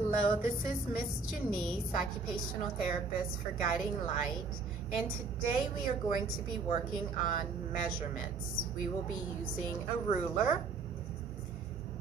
Hello, this is Miss Janice, occupational therapist for Guiding Light, and today we are going to be working on measurements. We will be using a ruler.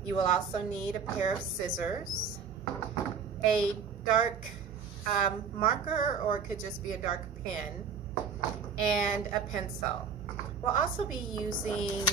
You will also need a pair of scissors, a dark marker, or it could just be a dark pen, and a pencil. We'll also be using,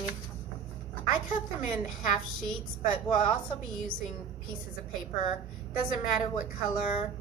I cut them in half sheets, but we'll also be using pieces of paper. Doesn't matter what color.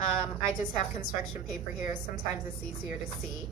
I just have construction paper here. Sometimes it's easier to see.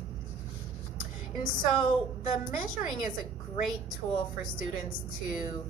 And so the measuring is a great tool for students to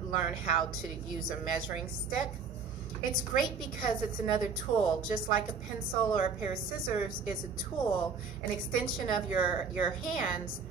learn how to use a measuring stick. It's great because it's another tool, just like a pencil or a pair of scissors is a tool, an extension of your hands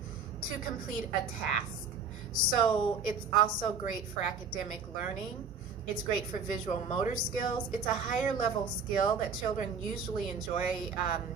to complete a task. So it's also great for academic learning. It's great for visual motor skills. It's a higher level skill that children usually enjoy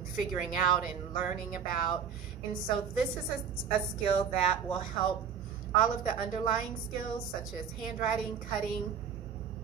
figuring out and learning about. And so this is a skill that will help all of the underlying skills such as handwriting, cutting.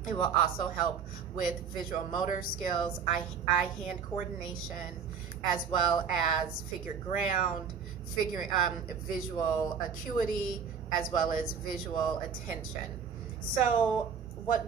It will also help with visual motor skills, eye-hand coordination, as well as figure ground, visual acuity, as well as visual attention. So what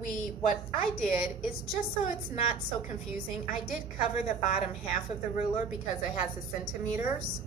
I did is, just so it's not so confusing, I did cover the bottom half of the ruler because it has the centimeters.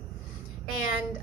And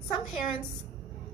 some parents,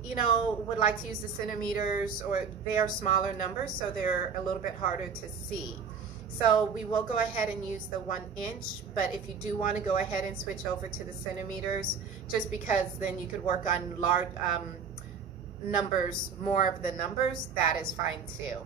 would like to use the centimeters, or they are smaller numbers, so they're a little bit harder to see. So we will go ahead and use the 1 inch, but if you do want to go ahead and switch over to the centimeters, just because then you could work on large numbers, more of the numbers, that is fine too.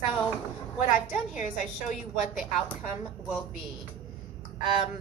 So what I've done here is I show you what the outcome will be.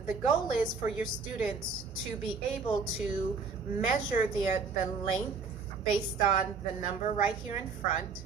The goal is for your students to be able to measure the length based on the number right here in front,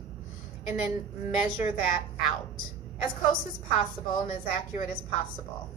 and then measure that out as close as possible and as accurate as possible.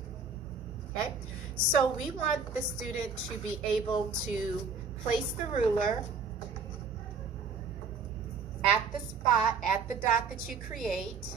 Okay, so we want the student to be able to place the ruler at the spot, at the dot that you create,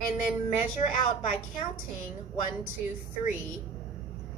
and then measure out by counting 1, 2, 3,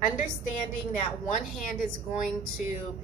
understanding that one hand is going to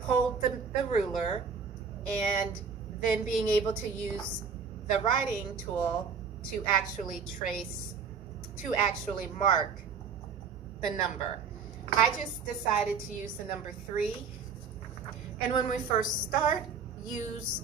hold the ruler, and then being able to use the writing tool to actually mark the number. I just decided to use the number 3, and when we first start, use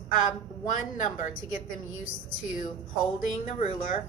one number to get them used to holding the ruler,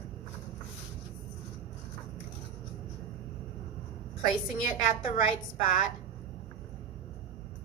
placing it at the right spot,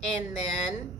and then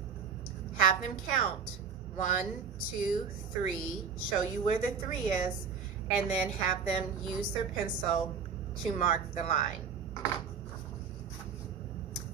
have them count 1, 2, 3, show you where the 3 is, and then have them use their pencil to mark the line.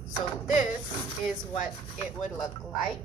So this is what it would look like.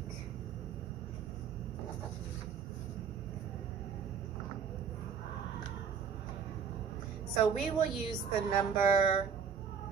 So we will use the number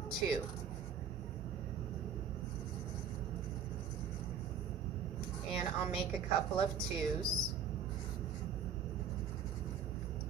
2. And I'll make a couple of 2s.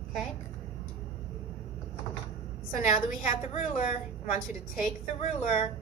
Okay. So now that we have the ruler, I want you to take the ruler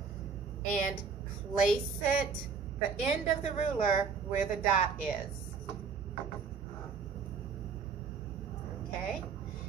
and place it, the end of the ruler, where the dot is. Okay.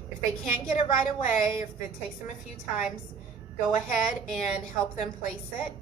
If they can't get it right away, if it takes them a few times, go ahead and help them place it,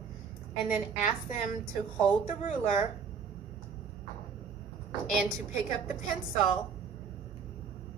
and then ask them to hold the ruler and to pick up the pencil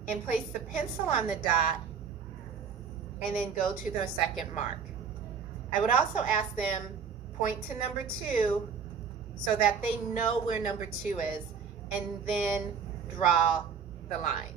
and place the pencil on the dot, and then go to the second mark. I would also ask them point to number 2 so that they know where number 2 is, and then draw the line.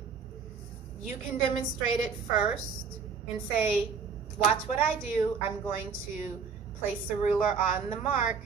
You can demonstrate it first and say, watch what I do. I'm going to place the ruler on the mark.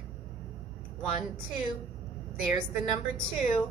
1, 2, there's the number 2,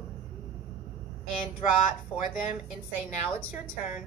and draw it for them and say, now it's your turn,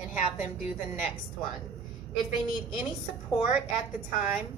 and have them do the next one. If they need any support at the time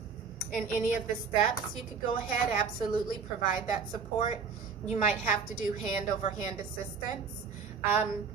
in any of the steps, you could go ahead, absolutely provide that support. You might have to do hand over hand assistance. And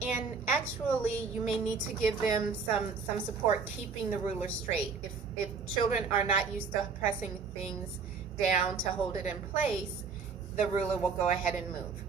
And actually, you may need to give them some support keeping the ruler straight. If children are not used to pressing things down to hold it in place, the ruler will go ahead and move.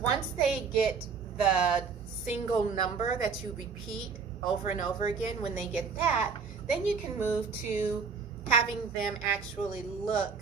Once they get the single number that you repeat over and over again, when they get that, then you can move to having them actually look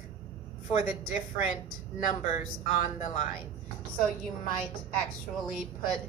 for the different numbers on the line. So you might actually put,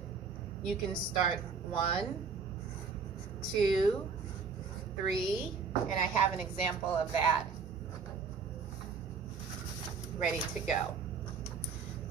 you can start 1, 2, 3, and I have an example of that ready to go.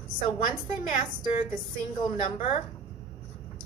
So once they master the single number,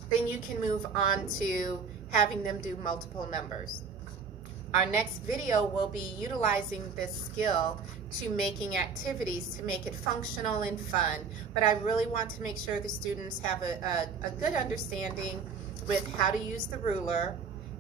then you can move on to having them do multiple numbers. Our next video will be utilizing this skill to making activities to make it functional and fun. But I really want to make sure the students have a good understanding with how to use the ruler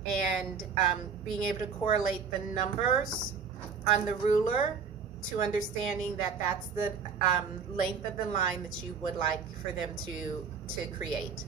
and being able to correlate the numbers on the ruler to understanding that that's the length of the line that you would like for them to create.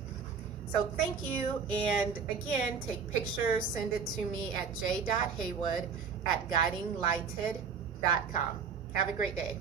So thank you, and again, take pictures, send it to me at j.haywood@guidinglighted.com. Have a great day.